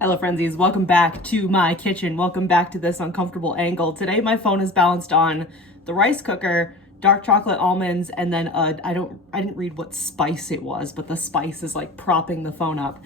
Hello Friendzies, welcome back to my kitchen. Welcome back to this uncomfortable angle. Today my phone is balanced on the rice cooker, dark chocolate almonds, and then I didn't read what spice it was, but the spice is like propping the phone up.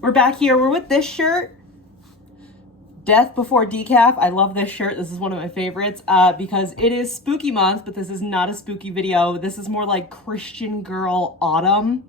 We're back here. We're with this shirt, Death Before Decaf. I love this shirt. This is one of my favorites because it is spooky month, but this is not a spooky video. This is more like Christian girl autumn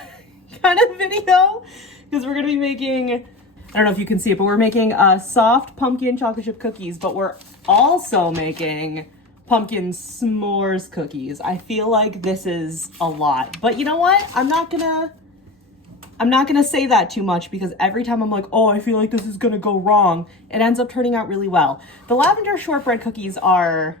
kind of video because we're gonna be making, I don't know if you can see it, but we're making soft pumpkin chocolate chip cookies, but we're also making pumpkin s'mores cookies. I feel like this is a lot, but you know what? I'm not gonna say that too much because every time I'm like, oh, I feel like this is gonna go wrong, it ends up turning out really well. The lavender shortbread cookies are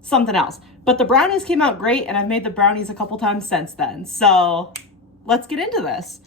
something else, but the brownies came out great and I've made the brownies a couple times since then. So let's get into this.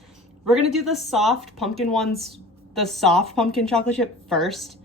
We're gonna do the soft pumpkin ones, the soft pumpkin chocolate chip first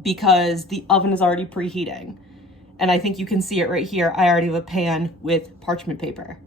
because the oven is already preheating. And I think you can see it right here. I already have a pan with parchment paper.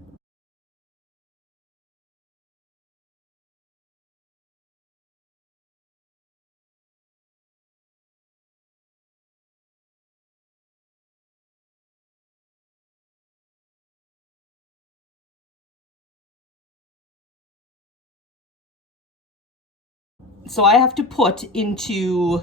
So I have to put into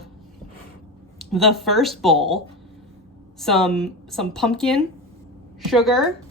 the first bowl some pumpkin, sugar,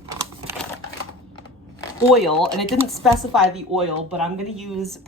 oil, and it didn't specify the oil, but I'm gonna use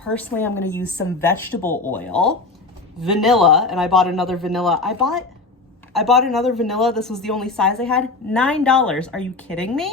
some vegetable oil, vanilla, and I bought another vanilla. I bought another vanilla. This was the only size I had. $9. Are you kidding me?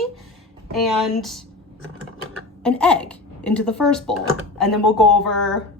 And an egg into the first bowl, and then we'll go over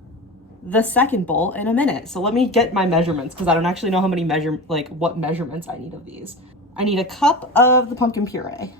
the second bowl in a minute. So let me get my measurements because I don't actually know how many what measurements I need of these. I need a cup of the pumpkin puree.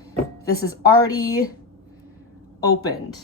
This is already opened.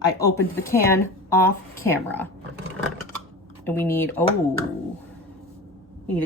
I opened the can off camera. And we need a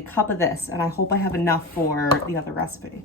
cup of this, and I hope I have enough for the other recipe.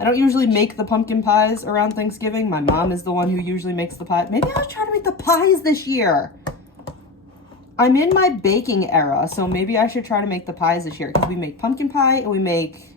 I don't usually make the pumpkin pies around Thanksgiving. My mom is the one who usually makes the pie. Maybe I'll try to make the pies this year. I'm in my baking era, so maybe I should try to make the pies this year because we make pumpkin pie and we make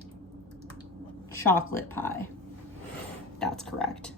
chocolate pie. That's correct.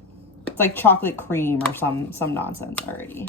It's like chocolate cream or some nonsense already.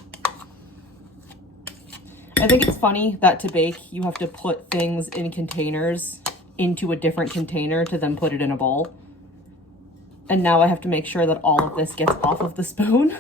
I think it's funny that to bake, you have to put things in containers into a different container to then put it in a bowl. And now I have to make sure that all of this gets off of the spoon.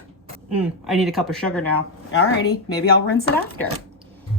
I need a cup of sugar now. Alrighty, maybe I'll rinse it after.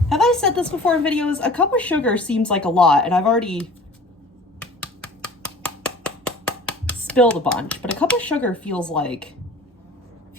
Have I said this before in videos? A cup of sugar seems like a lot, and I've already spilled a bunch, but a cup of sugar feels like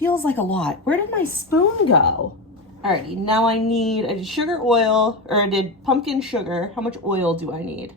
a lot. Where did my spoon go? Alrighty, now I did sugar oil, or I did pumpkin sugar. How much oil do I need?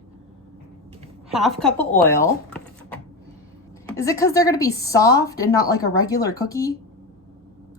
Half cup of oil. Is it because they're gonna be soft and not like a regular cookie?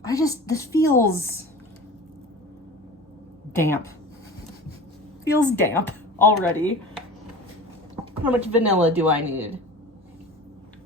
This feels damp. Feels damp already. How much vanilla do I need?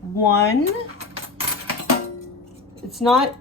1. It's not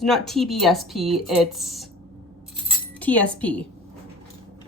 TBSP, it's TSP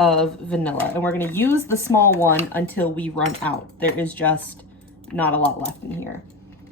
of vanilla. And we're gonna use the small one until we run out. There is just not a lot left in here.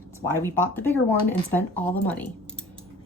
That's why we bought the bigger one and spent all the money.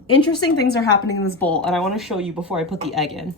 Interesting things are happening in this bowl, and I want to show you before I put the egg in.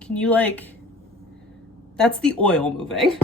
Can you that's the oil moving.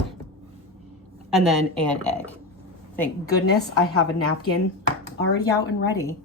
And then an egg. Thank goodness I have a napkin already out and ready.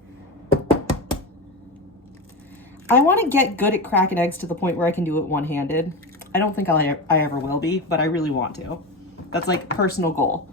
I want to get good at cracking eggs to the point where I can do it one-handed. I don't think I ever will be, but I really want to. That's like personal goal.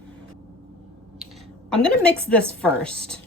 I'm gonna mix this first.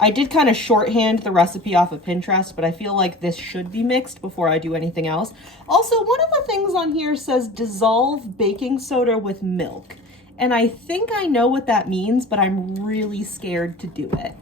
I did kind of shorthand the recipe off of Pinterest, but I feel like this should be mixed before I do anything else. Also, one of the things on here says dissolve baking soda with milk. And I think I know what that means, but I'm really scared to do it.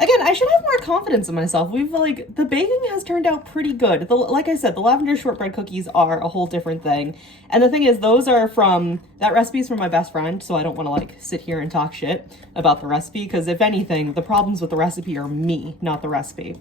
Again, I should have more confidence in myself. The baking has turned out pretty good. Like I said, the lavender shortbread cookies are a whole different thing. And the thing is, that recipe is from my best friend, so I don't want to sit here and talk shit about the recipe, because if anything, the problems with the recipe are me, not the recipe.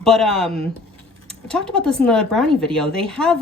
But I talked about this in the brownie video. They have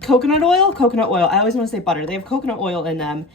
coconut oil. I always want to say butter. They have coconut oil in them.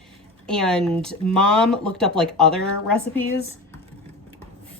And Mom looked up like other recipes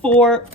for...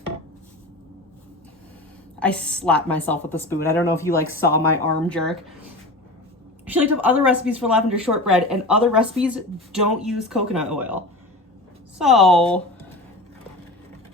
I slapped myself with the spoon. I don't know if you like saw my arm jerk. She looked up other recipes for lavender shortbread, and other recipes don't use coconut oil. So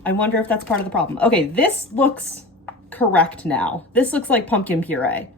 I wonder if that's part of the problem. Okay, this looks correct now. This looks like pumpkin puree.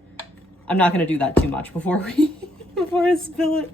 I'm not gonna do that too much before I spill it.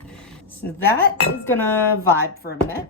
So that is gonna vibe for a minute.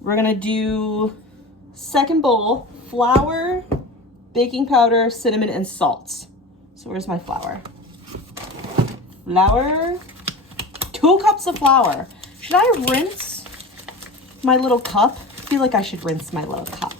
We're gonna do second bowl, flour, baking powder, cinnamon, and salt. So where's my flour? Flour, 2 cups of flour. Should I rinse my little cup? I feel like I should rinse my little cup.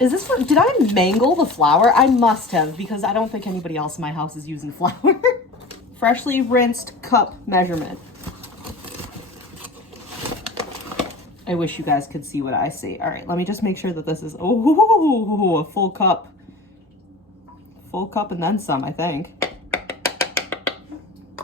Is this what, did I mangle the flour? I must have, because I don't think anybody else in my house is using flour. Freshly rinsed cup measurement. I wish you guys could see what I see. All right, let me just make sure that this is, oh, a full cup. Full cup and then some, I think.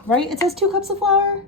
Right? It says 2 cups of flour.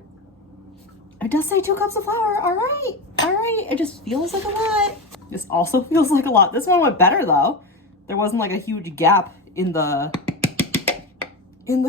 It does say 2 cups of flour. All right. All right. It just feels like a lot. This also feels like a lot. This one went better though. There wasn't like a huge gap in the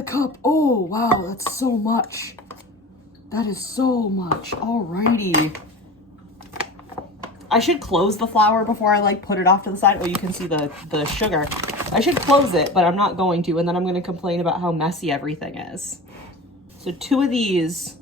cup. Oh, wow. That's so much. That is so much. Alrighty. I should close the flour before I like put it off to the side. Oh, you can see the sugar. I should close it, but I'm not going to. And then I'm going to complain about how messy everything is. So 2 of these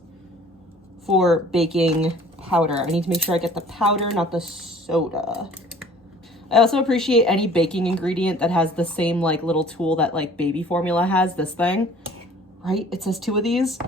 for baking powder. I need to make sure I get the powder, not the soda. I also appreciate any baking ingredient that has the same like little tool that like baby formula has, this thing, right? It says 2 of these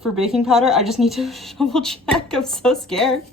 for baking powder. I just need to double check. I'm so scared.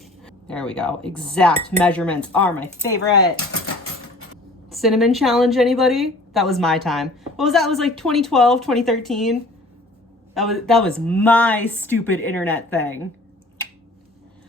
There we go. Exact measurements are my favorite. Cinnamon challenge, anybody? That was my time. What was that? It was like 2012, 2013. That was my stupid internet thing.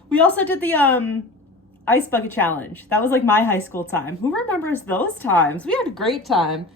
We also did the ice bucket challenge. That was like my high school time. Who remembers those times? We had a great time.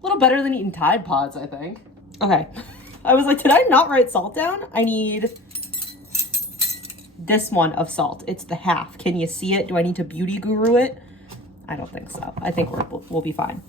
A little better than eating Tide Pods, I think. Okay. I was like, did I not write salt down? I need this one of salt. It's the half. Can you see it? Do I need to beauty guru it? I don't think so. I think we'll be fine.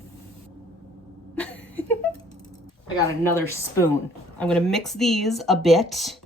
I got another spoon. I'm gonna mix these a bit.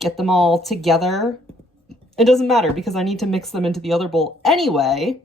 Get them all together. It doesn't matter because I need to mix them into the other bowl anyway.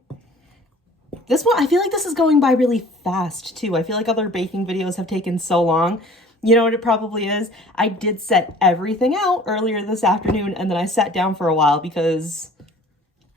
This one, I feel like this is going by really fast too. I feel like other baking videos have taken so long. You know what it probably is? I did set everything out earlier this afternoon and then I sat down for a while because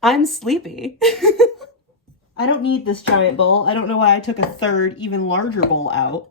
I'm sleepy. I don't need this giant bowl. I don't know why I took a third, even larger bowl out.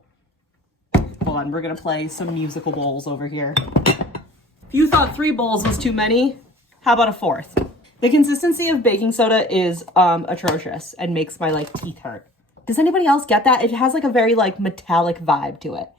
Hold on, we're gonna play some musical bowls over here. If you thought 3 bowls was too many, how about a 4th? The consistency of baking soda is atrocious and makes my like teeth hurt. Does anybody else get that? It has like a very like metallic vibe to it.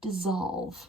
Dissolve.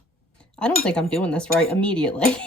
I don't think I'm doing this right immediately.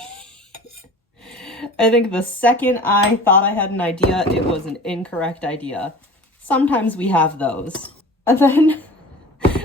I think the second I thought I had an idea, it was an incorrect idea. Sometimes we have those. And then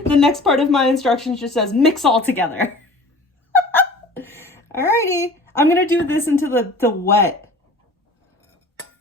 the next part of my instructions just says mix all together. Alrighty, I'm gonna do this into the wet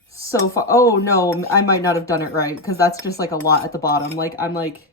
so far. Oh no, I might not have done it right because that's just like a lot at the bottom. Like I'm like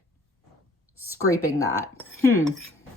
scraping that.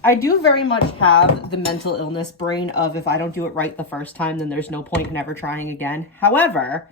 I do very much have the mental illness brain of if I don't do it right the first time, then there's no point in ever trying again. However,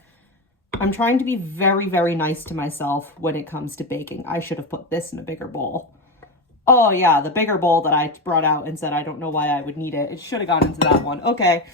I'm trying to be very, very nice to myself when it comes to baking. I should have put this in a bigger bowl. Oh yeah, the bigger bowl that I brought out and said I don't know why I would need it. It should have gone into that one. Okay.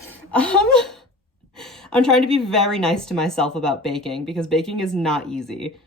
I'm trying to be very nice to myself about baking because baking is not easy.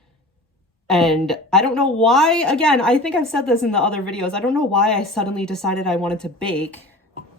And I don't know why, again, I think I've said this in the other videos. I don't know why I suddenly decided I wanted to bake.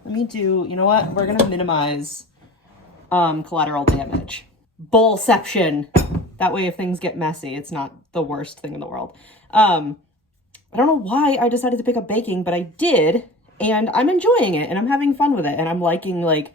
Let me do, you know what? We're going to minimize collateral damage. Bowlception. That way if things get messy, it's not the worst thing in the world. I don't know why I decided to pick up baking, but I did. And I'm enjoying it and I'm having fun with it. And I'm liking like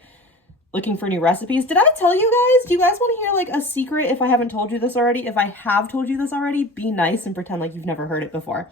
looking for new recipes. Did I tell you guys? Do you guys want to hear like a secret if I haven't told you this already? If I have told you this already, be nice and pretend like you've never heard it before.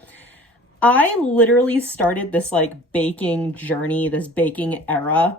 I literally started this like baking journey, this baking era,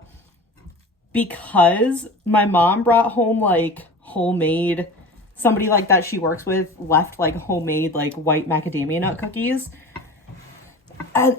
because my mom brought home like homemade, somebody like that she works with left like homemade like white macadamia nut cookies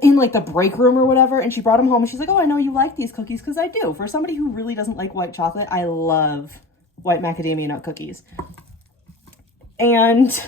in like the break room or whatever, and she brought them home and she's like, oh, I know you like these cookies, because I do. For somebody who really doesn't like white chocolate, I love white macadamia nut cookies. And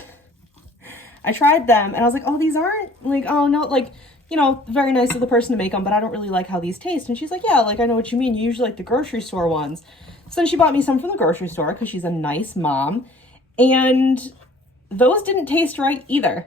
I tried them and I was like, oh, these aren't like, oh no, like, you know, very nice of the person to make them, but I don't really like how these taste. And she's like, yeah, like I know what you mean, you usually like the grocery store ones. So then she bought me some from the grocery store because she's a nice mom, and those didn't taste right either.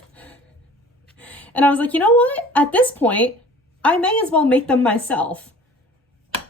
And I was like, you know what? At this point, I may as well make them myself.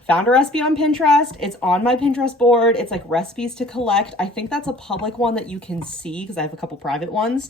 Found a recipe on Pinterest. It's on my Pinterest board. It's like recipes to collect. I think that's a public one that you can see because I have a couple private ones.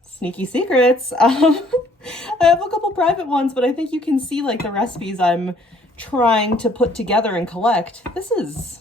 Sneaky secrets. I have a couple private ones, but I think you can see like the recipes I'm trying to put together and collect. This is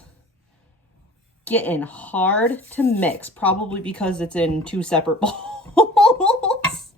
getting hard to mix, probably because it's in two separate bowls.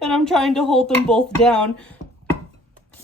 And I'm trying to hold them both down.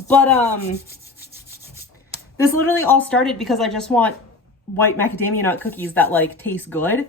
But this literally all started because I just want white macadamia nut cookies that like taste good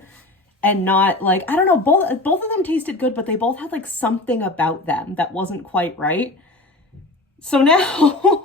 and not like, I don't know, both of them tasted good, but they both had like something about them that wasn't quite right. So now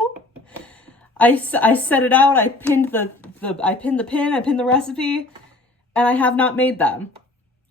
I set it out, I pinned the recipe, and I have not made them.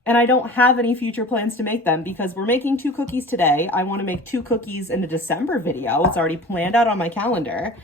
And I don't have any future plans to make them because we're making 2 cookies today. I want to make 2 cookies in a December video. It's already planned out on my calendar.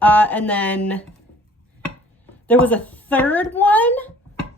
And then there was a third one,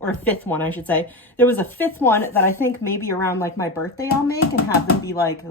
or a 5th one, I should say. There was a 5th one that I think maybe around like my birthday I'll make and have them be like,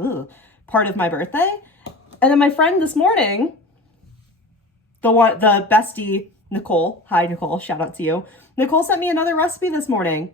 part of my birthday. And then my friend this morning, the bestie, Nicole, hi Nicole, shout out to you. Nicole sent me another recipe this morning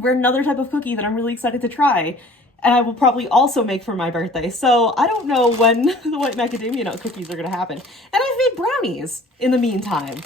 for another type of cookie that I'm really excited to try, and I will probably also make for my birthday. So I don't know when the white macadamia nut cookies are going to happen. And I've made brownies in the meantime.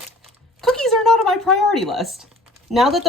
Cookies are not on my priority list. Now that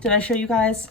did I show you guys?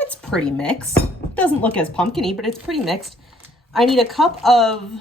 It's pretty mixed. It doesn't look as pumpkin-y, but it's pretty mixed. I need a cup of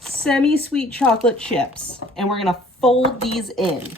semi-sweet chocolate chips, and we're going to fold these in.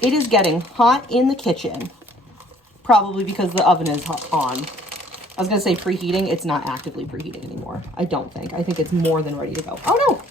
It is getting hot in the kitchen, probably because the oven is on. I was going to say preheating. It's not actively preheating anymore. I don't think. I think it's more than ready to go. Oh, no.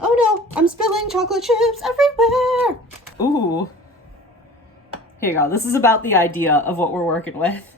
Oh, no. I'm spilling chocolate chips everywhere. Ooh. Here you go. This is about the idea of what we're working with.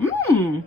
Mmm.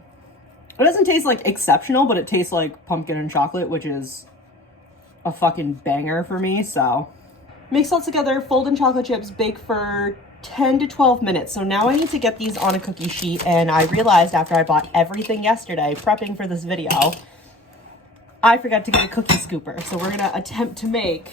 It doesn't taste like exceptional, but it tastes like pumpkin and chocolate, which is a fucking banger for me. So mix all together, fold in chocolate chips, bake for 10 to 12 minutes. So now I need to get these on a cookie sheet, and I realized after I bought everything yesterday prepping for this video, I forgot to get a cookie scooper. So we're gonna attempt to make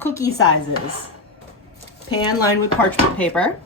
cookie sizes. Pan lined with parchment paper.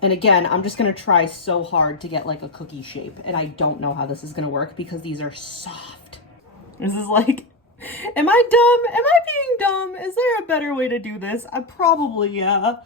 And again, I'm just gonna try so hard to get like a cookie shape, and I don't know how this is gonna work because these are soft. This is like, am I dumb? Am I being dumb? Is there a better way to do this? I probably, yeah.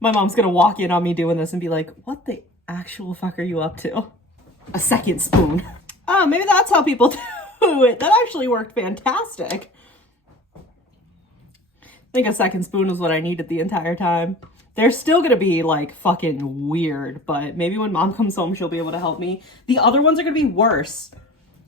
My mom's gonna walk in on me doing this and be like, what the actual fuck are you up to? A second spoon. Oh, maybe that's how people do it. That actually worked fantastic. I think a second spoon was what I needed the entire time. They're still gonna be like fucking weird, but maybe when mom comes home, she'll be able to help me. The other ones are gonna be worse.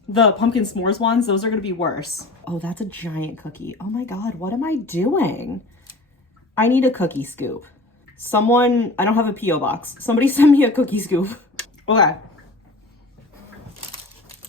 The pumpkin s'mores ones, those are gonna be worse. Oh, that's a giant cookie. Oh my God, what am I doing? I need a cookie scoop. Someone, I don't have a P.O. box. Somebody send me a cookie scoop. Okay.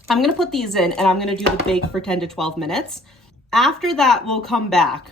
I'm gonna put these in and I'm gonna do the bake for 10 to 12 minutes. After that, we'll come back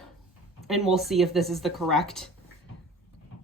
and we'll see if this is the correct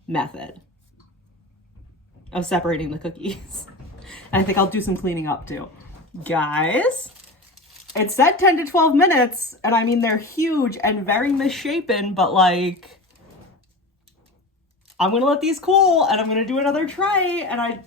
method of separating the cookies. And I think I'll do some cleaning up too. Guys, it said 10 to 12 minutes, and I mean, they're huge and very misshapen, but like, I'm gonna let these cool and I'm gonna do another try, and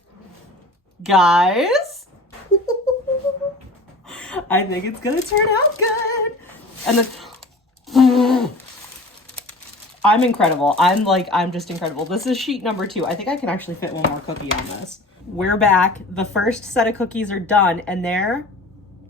guys, I think it's gonna turn out good. And then I'm incredible. I'm just incredible. This is sheet number 2. I think I can actually fit one more cookie on this. We're back. The first set of cookies are done and they're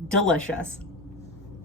delicious.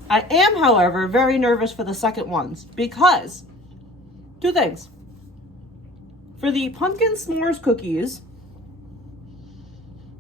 I am, however, very nervous for the second ones because 2 things. For the pumpkin s'mores cookies,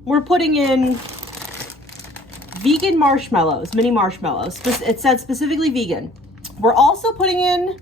we're putting in vegan marshmallows, mini marshmallows. It said specifically vegan. We're also putting in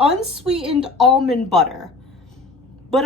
unsweetened almond butter. But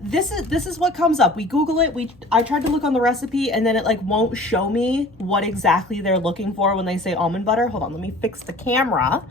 this is what comes up. We Google it. I tried to look on the recipe and then it like won't show me what exactly they're looking for when they say almond butter. Hold on, let me fix the camera.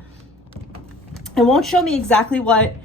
It won't show me exactly what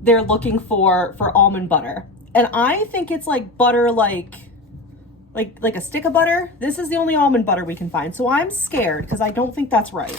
they're looking for almond butter. And I think it's like butter like a stick of butter. This is the only almond butter we can find. So I'm scared because I don't think that's right.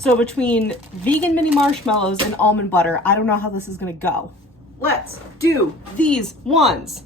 So between vegan mini marshmallows and almond butter, I don't know how this is gonna go. Let's do these ones.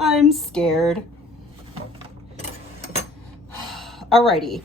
I'm scared. Alrighty.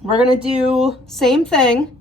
We're gonna do same thing.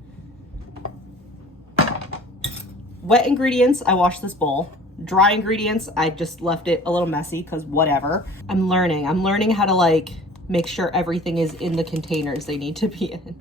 Wet ingredients, I washed this bowl. Dry ingredients, I just left it a little messy because whatever. I'm learning how to like make sure everything is in the containers they need to be in.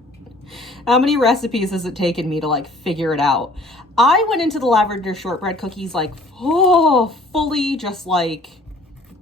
How many recipes has it taken me to like figure it out? I went into the lavender shortbread cookies like, oh, fully just like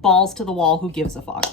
balls to the wall, who gives a fuck?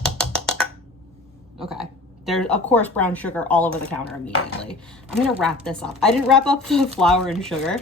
Okay. There's, of course, brown sugar all over the counter immediately. I'm gonna wrap this up. I didn't wrap up the flour and sugar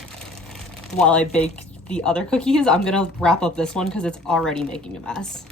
while I bake the other cookies. I'm gonna wrap up this one because it's already making a mess.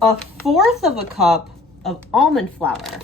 1/4 of a cup of almond flour.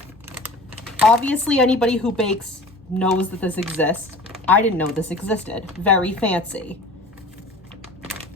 Obviously, anybody who bakes knows that this exists. I didn't know this existed. Very fancy.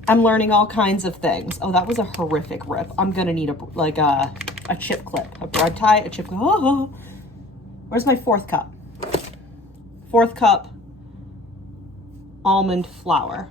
I'm learning all kinds of things. Oh, that was a horrific rip. I'm gonna need a chip clip, a bread tie, a chip clip. Oh, where's my 4th cup? 4th cup almond flour.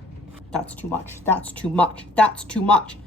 That's too much. That's too much. That's too much.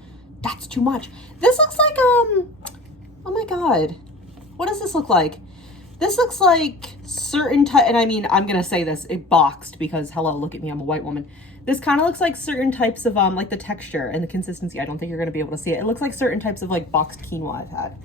That's too much. This looks like, oh my God. What does this look like? This looks like certain and I mean, I'm gonna say this, it boxed because hello, look at me, I'm a white woman. This kind of looks like certain types of, like the texture and the consistency. I don't think you're gonna be able to see it. It looks like certain types of like boxed quinoa I've had,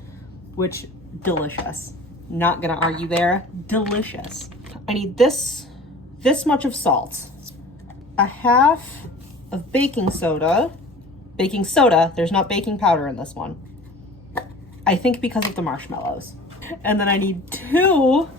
which, delicious. Not gonna argue there, delicious. I need this much of salt, 1/2 of baking soda. Baking soda, there's not baking powder in this one. I think because of the marshmallows. And then I need 2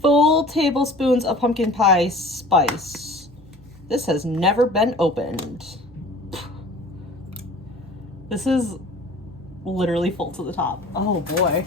full tablespoons of pumpkin pie spice. This has never been opened. This is literally full to the top. Oh boy.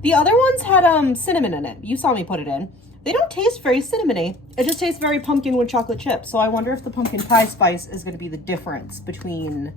The other ones had cinnamon in it. You saw me put it in. They don't taste very cinnamony. It just tastes very pumpkin with chocolate chips. So I wonder if the pumpkin pie spice is going to be the difference between,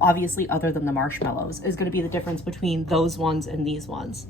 obviously other than the marshmallows, is going to be the difference between those ones and these ones,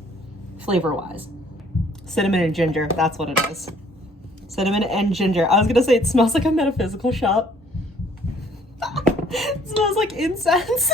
flavor-wise. Cinnamon and ginger, that's what it is. Cinnamon and ginger. I was going to say it smells like a metaphysical shop. It smells like incense.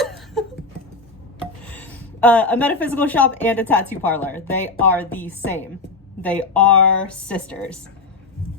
A metaphysical shop and a tattoo parlor. They are the same. They are sisters.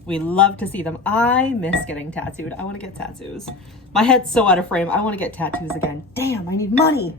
We love to see them. I miss getting tattooed. I want to get tattoos. My head's so out of frame. I want to get tattoos again. Damn, I need money.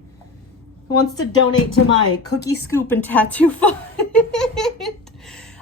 Who wants to donate to my cookie scoop and tattoo fund?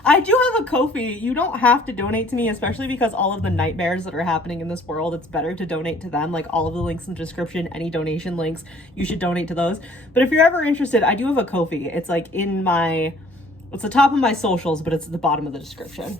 I do have a Ko-fi. You don't have to donate to me, especially because all of the nightmares that are happening in this world, it's better to donate to them. Like all of the links in the description, any donation links, you should donate to those. But if you're ever interested, I do have a Ko-fi. It's like it's the top of my socials, but it's at the bottom of the description.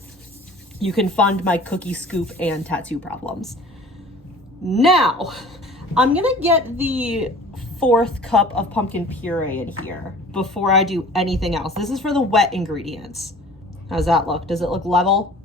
You can fund my cookie scoop and tattoo problems. Now, I'm gonna get the 4th cup of pumpkin puree in here before I do anything else. This is for the wet ingredients. How's that look? Does it look level?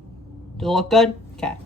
Does it look good? Okay.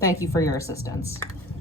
Thank you for your assistance.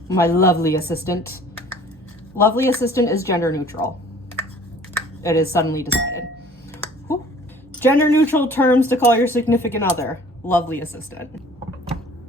My lovely assistant. Lovely assistant is gender neutral. It is suddenly decided. Whew. Gender neutral terms to call your significant other. Lovely assistant.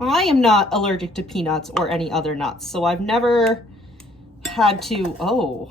I am not allergic to peanuts or any other nuts, so I've never had to,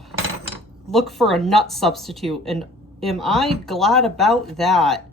look for a nut substitute, and am I glad about that?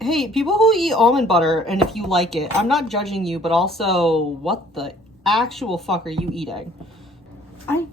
Hey, people who eat almond butter, and if you like it, I'm not judging you, but also, what the actual fuck are you eating? I'm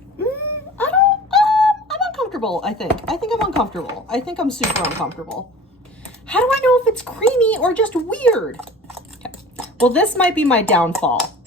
uncomfortable, I think. I think I'm uncomfortable. I think I'm super uncomfortable. How do I know if it's creamy or just weird? Okay. Well, this might be my downfall,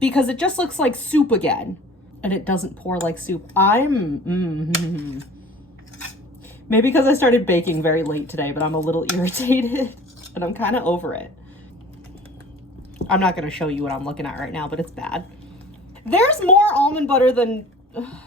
because it just looks like soup again, and it doesn't pour like soup. Maybe because I started baking very late today, but I'm a little irritated. And I'm kind of over it. I'm not going to show you what I'm looking at right now, but it's bad. There's more almond butter than...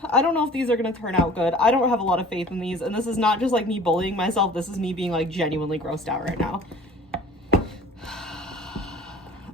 I don't know if these are going to turn out good. I don't have a lot of faith in these. And this is not just like me bullying myself. This is me being like genuinely grossed out right now.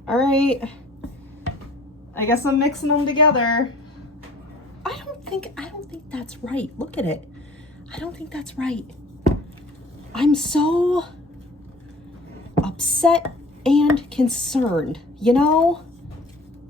All right. I guess I'm mixing them together. I don't think that's right. Look at it. I don't think that's right. I'm so upset and concerned, you know?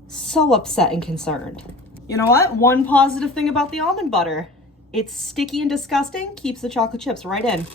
So upset and concerned. You know what? One positive thing about the almond butter. It's sticky and disgusting, keeps the chocolate chips right in.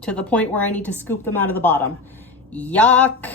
To the point where I need to scoop them out of the bottom. Yuck.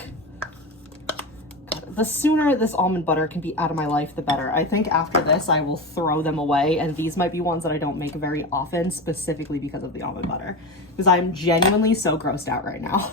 God, the sooner this almond butter can be out of my life, the better. I think after this, I will throw them away, and these might be ones that I don't make very often, specifically because of the almond butter. Because I'm genuinely so grossed out right now.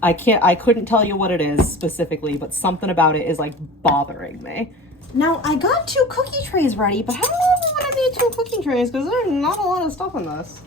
I couldn't tell you what it is specifically, but something about it is like bothering me. Now, I got 2 cookie trays ready, but I don't know if I'm gonna need 2 cookie trays because there's not a lot of stuff in this.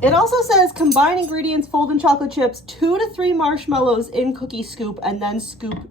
It also says combine ingredients, fold in chocolate chips, 2 to 3 marshmallows in cookie scoop, and then scoop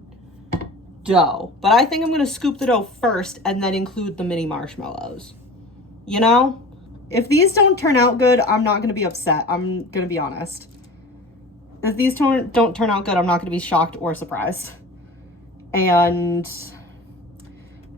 dough. But I think I'm gonna scoop the dough first and then include the mini marshmallows. You know? If these don't turn out good, I'm not gonna be upset. I'm gonna be honest. If these don't turn out good, I'm not going to be shocked or surprised. And,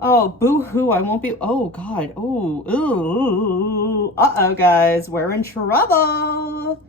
oh, boo-hoo, I won't be, oh, God, oh, ooh, uh-oh, guys, we're in trouble.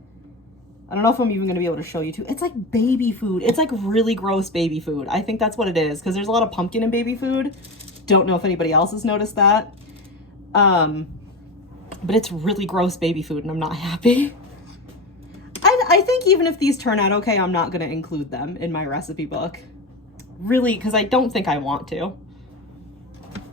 I don't know if I'm even going to be able to show you too. It's like baby food. It's like really gross baby food. I think that's what it is, because there's a lot of pumpkin in baby food. Don't know if anybody else has noticed that. But it's really gross baby food, and I'm not happy. I think even if these turn out okay, I'm not going to include them in my recipe book. Really, because I don't think I want to.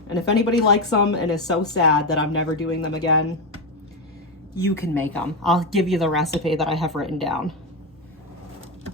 And if anybody likes them and is so sad that I'm never doing them again, you can make them. I'll give you the recipe that I have written down.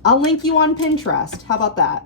I'll link you on Pinterest. How about that?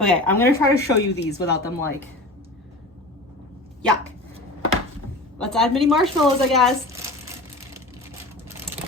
Okay, I'm going to try to show you these without them like... Yuck. Let's add mini marshmallows, I guess.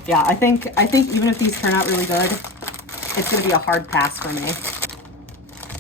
Yeah, I think even if these turn out really good, it's gonna be a hard pass for me.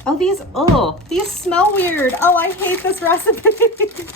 Oh, these smell weird. Oh, I hate this recipe. It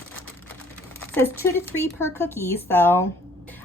says 2 to 3 per cookie, so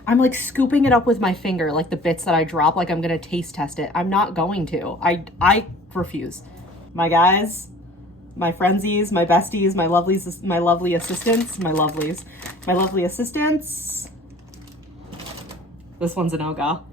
I'm like scooping it up with my finger, like the bits that I drop, like I'm gonna taste test it. I'm not going to. I refuse. My guys, my friendsies, my besties, my lovely assistants, my lovely assistants. This one's a no-go.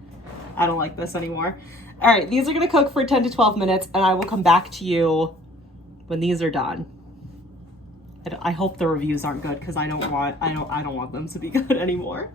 I don't like this anymore. All right, these are gonna cook for 10 to 12 minutes, and I will come back to you when these are done. And I hope the reviews aren't good because I don't want them to be good anymore.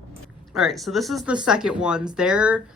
All right, so this is the second ones. They're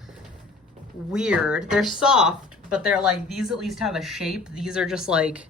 weird. They're soft, but they're like, these at least have a shape. These are just like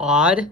odd.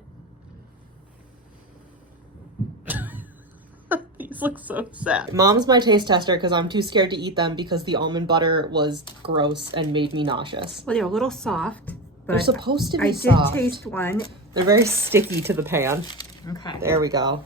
These look so sad. Mom's my taste tester because I'm too scared to eat them because the almond butter was gross and made me nauseous. Well, they're a little soft, but they're supposed to be soft. I did taste one. They're very sticky to the pan. Okay. There we go.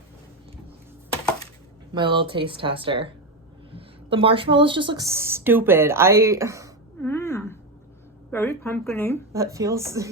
My little taste tester. The marshmallows just look stupid. Very pumpkin-y. That feels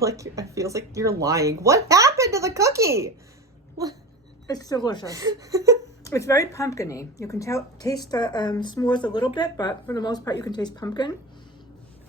like you're lying. What happened to the cookie? It's delicious. It's very pumpkin-y. You can taste the s'mores a little bit, but for the most part, you can taste pumpkin.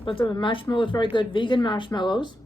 But the marshmallow is very good. Vegan marshmallows.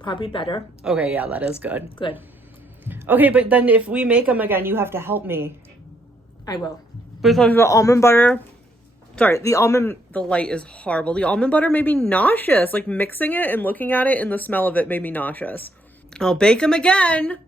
Probably better. Okay, yeah, that is good. Good. Okay, but then if we make them again, you have to help me. I will. Because the almond butter... Sorry, the light is horrible. The almond butter made me nauseous. Like, mixing it and looking at it and the smell of it made me nauseous. I'll bake them again.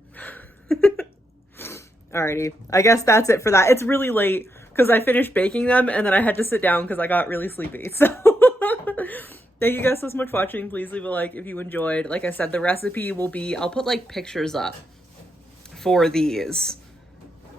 Alrighty. I guess that's it for that. It's really late because I finished baking them and then I had to sit down because I got really sleepy. So, thank you guys so much for watching. Please leave a like if you enjoyed. Like I said, the recipe will be... I'll put, like, pictures up for these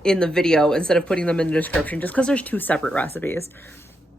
in the video instead of putting them in the description just because there's 2 separate recipes.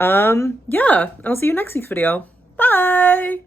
Yeah, I'll see you next week's video. Bye!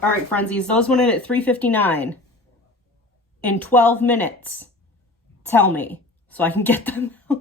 All right, Friendzies, those went in at 3:59 in 12 minutes. Tell me so I can get them out.